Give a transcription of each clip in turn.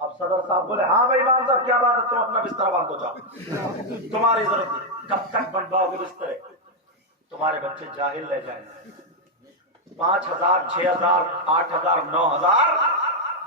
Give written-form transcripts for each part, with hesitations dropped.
اب صدر صاحب بولے ہاں بھائی امام صاحب کیا بات ہے، تم اپنا بستر باندھو جاؤ، تمہاری ضرورت نہیں، کب تک بندھاؤ گے بستر؟ تمہارے بچے جاہل رہ جائیں گے، 5,000 6,000 8,000 9,000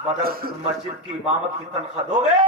مگر مسجد کی امامت کی تنخواہ دو گے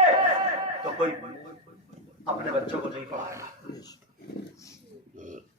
تو کوئی اپنے بچوں کو نہیں پڑھائے گا،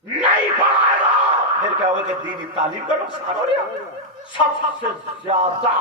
نہیں پڑھائے گا۔ پھر کیا ہوگا کہ دینی تعلیم کا نقصان ہو رہا۔ سب سے زیادہ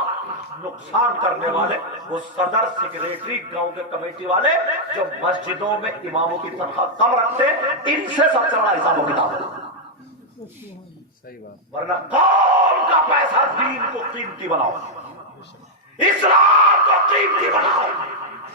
نقصان کرنے والے وہ صدر، سیکریٹری، گاؤں کے کمیٹی والے جو مسجدوں میں اماموں کی تنخواہ کم رکھتے ہیں، ان سے سب سے بڑا حساب و کتاب ہوگا۔ ورنہ قوم کا پیسہ دین کو قیمتی بناؤ، اسلام کو قیمتی بناؤ،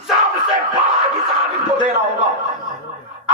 سب سے بڑا حساب ان کو دینا ہوگا۔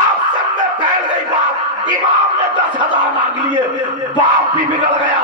آپ سب میں پھیل گئی بات، امام نے 10,000 مانگ لیے، باپ بھی بگڑ گیا،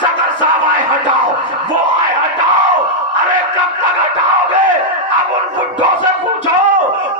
صدر صاحب آئے ہٹاؤ، وہ آئے ہٹاؤ، ارے کب تک ہٹاؤ گے؟ اب ان بڈھوں سے پوچھو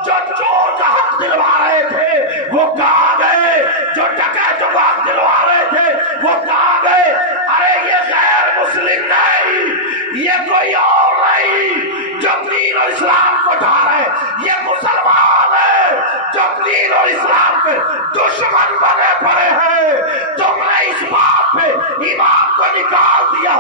جو چور کا حق دلوا رہے تھے وہ کہاں گئے، جو ڈکیتوں کا حق دلوا رہے تھے وہ کہاں گئے؟ ارے یہ غیر مسلم نہیں، یہ کوئی اور نہیں جو دین اور اسلام کو ڈھا رہے، یہ مسلمان ہے جو دین اور اسلام کے دشمن بنے پڑے ہیں۔ تم نے اس بات پہ امام کو نکال دیا،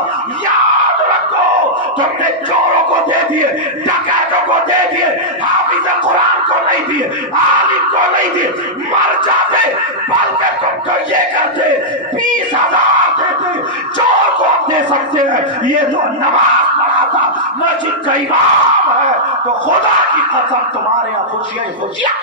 یاد رکھو تم نے چوروں کو دے دیے، ڈکیتوں کو دے دیے، حافظ قرآن کو نہیں دیے، عالم کو نہیں دیے، مر جاتے۔ بلکہ تم تو یہ کرتے 20,000 دیتے، چور کو ہم دے سکتے ہیں، یہ تو نماز پڑھاتا مسجد کا امام ہے، تو خدا کی قسم تمہارے یہاں خوشیاں ہی خوشیاں۔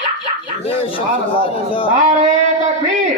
نعرے تکبیر،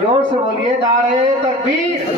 جوڑ سے بولیے نعرے تکبیر،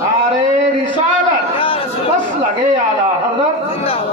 نعرے رسالت، بس لگے اعلیٰ حضرت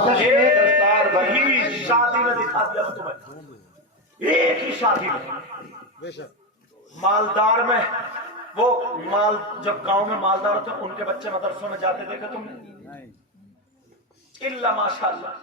چشمے دستار بھائی۔ وہی شادی میں دکھا دیا تمہیں، ایک ہی شادی میں، مالدار میں وہ مال، جب گاؤں میں مالدار ہوتے ان کے بچے مدرسوں میں جاتے دیکھا تم نے؟ الا ماشاءاللہ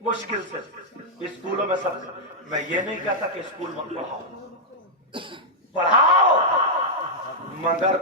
مشکل سے اسکولوں میں سب۔ میں یہ نہیں کہتا کہ اسکول مت پڑھاؤ، پڑھاؤ، مگر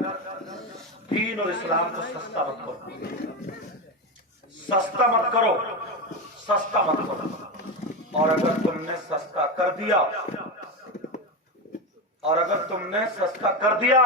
دین اور اسلام کو سستا مت کرو، سستا مت کرو، سستا مت کرو۔ اور اگر تم نے سستا کر دیا، اور اگر تم نے سستا کر دیا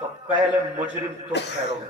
تو پہلے مجرم تم ٹھہرو گے۔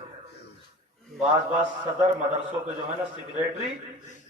بعض صدر مدرسوں کے جو ہے نا سیکریٹری،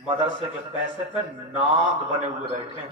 مدرسے کے پیسے پہ ناک بنے ہوئے بیٹھے ہیں۔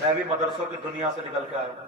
میں بھی مدرسوں کی دنیا سے نکل کے آیا ہوں،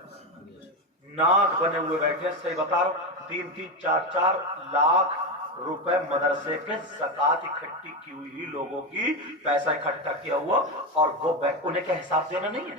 ناک بنے ہوئے بیٹھے ہیں، صحیح بتا رہا ہوں، 3-3 4-4 لاکھ روپے مدرسے کے زکوٰۃ اکٹھی کی ہوئی لوگوں کی پیسہ اکٹھا کیا ہوا، اور وہ انہیں کیا حساب دینا نہیں ہے؟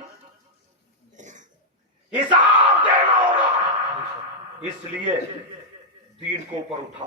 حساب دینا ہوگا۔ اس لیے دین کو اوپر اٹھا۔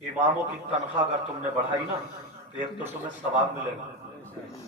اماموں کی تنخواہ اگر تم نے بڑھائی نا تو ایک تو تمہیں ثواب ملے گا،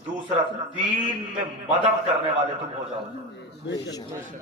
دوسرا دین میں مدد کرنے والے تم ہو جاؤ،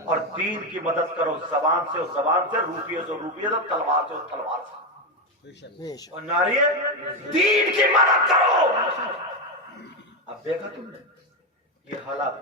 اور دین کی مدد کرو زبان سے، زبان سے، روپیے سے روپیے سے، تلوار سے تلوار سے، اور ناریے دین کی مدد کرو۔ اب دیکھا تم نے یہ حالات؟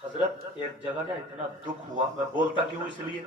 حضرت ایک جگہ نا اتنا دکھ ہوا، میں بولتا کیوں اس لیے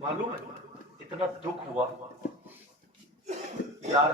معلوم ہے؟ اتنا دکھ ہوا یار،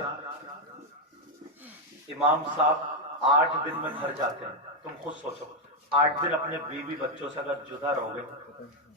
امام صاحب 8 دن میں گھر جاتے ہیں، تم خود سوچو 8 دن اپنے بیوی بچوں سے اگر جدا رہو گے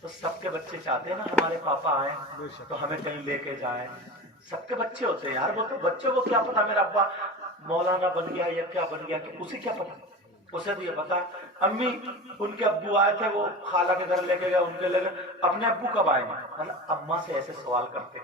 تو سب کے بچے چاہتے ہیں نا ہمارے پاپا آئیں تو ہمیں کہیں لے کے جائیں، سب کے بچے ہوتے ہیں یار، وہ تو بچوں کو کیا پتا میرا ابا مولانا بن گیا یا کیا بن گیا، کہ اسے کیا پتا، اسے تو یہ پتا امی ان کے ابو آئے تھے، وہ خالہ کے گھر لے کے گئے، ان کے لے گئے، اپنے ابو کب آئے گے؟ مطلب اماں سے ایسے سوال کرتے،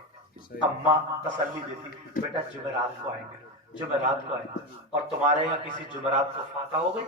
اماں تسلی دیتی بیٹا جمعرات کو آئیں گے، جمعرات کو آئیں گے۔ اور تمہارے یہاں کسی جمعرات کو فاتح ہو گئی،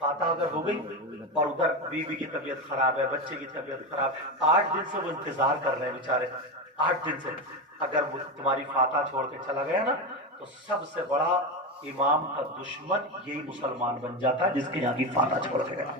فاتح اگر ہو گئی اور ادھر بیوی کی طبیعت خراب ہے، بچے کی طبیعت خراب ہے، 8 دن سے وہ انتظار کر رہے ہیں بیچارے، 8 دن سے، اگر وہ تمہاری فاتح چھوڑ کے چلا گیا نا تو سب سے بڑا امام کا دشمن یہی مسلمان بن جاتا ہے جس کے یہاں کی فاتح چھوڑ کے گیا،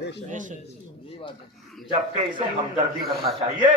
جبکہ اسے ہمدردی کرنا چاہیے۔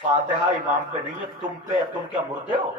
فاتحہ امام پہ نہیں ہے، تم پہ، تم کیا مردے ہو؟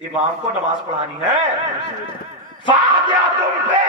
امام کو نماز پڑھانی ہے، فاتحہ تم پہ۔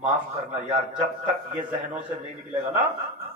معاف کرنا یار، جب تک یہ ذہنوں سے نہیں نکلے گا نا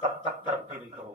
تب تک ترقی نہیں کرو،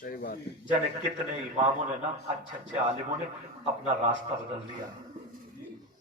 صحیح بات ہے. جانے کتنے اماموں نے نا اچھے اچھے عالموں نے اپنا راستہ بدل دیا.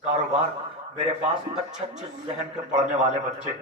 کاروبار میرے پاس اچھے اچھے ذہن کے پڑھنے والے بچے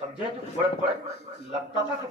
سمجھے تو بڑے بڑے لگتا تھا کہ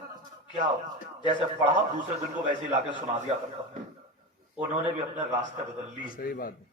کیا جیسے پڑھا دوسرے دن کو ویسے ہی لا کے سنا دیا کرتا تھا. انہوں نے بھی اپنے راستے بدل لی. صحیح بات ہے.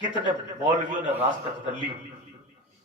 کتنے مولویوں نے راستے بدل لی.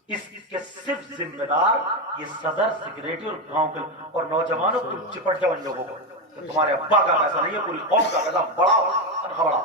اس کے صرف ذمہ دار یہ صدر سیکریٹری اور گاؤں کے اور نوجوانوں تم چپٹ جاؤ ان لوگوں کو. تمہارے ابا کا پیسہ نہیں ہے, پوری قوم کا پیسہ بڑا تنخواہ بڑا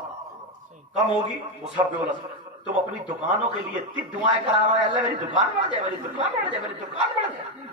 کم ہوگی وہ سب بے تم اپنی دکانوں کے لیے اتنی دعائیں کرا رہے ہیں, اللہ میری دکان بڑھ جائے, میری دکان بڑھ جائے, میری دکان بڑھ جائے.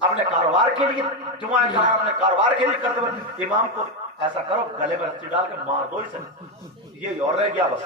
اپنے کاروبار کے لیے دعائیں کرا, اپنے کاروبار کے لیے کرتے ہوئے امام کو ایسا کرو گلے میں رسی ڈال کے مار دو اسے, یہ اور رہ گیا بس.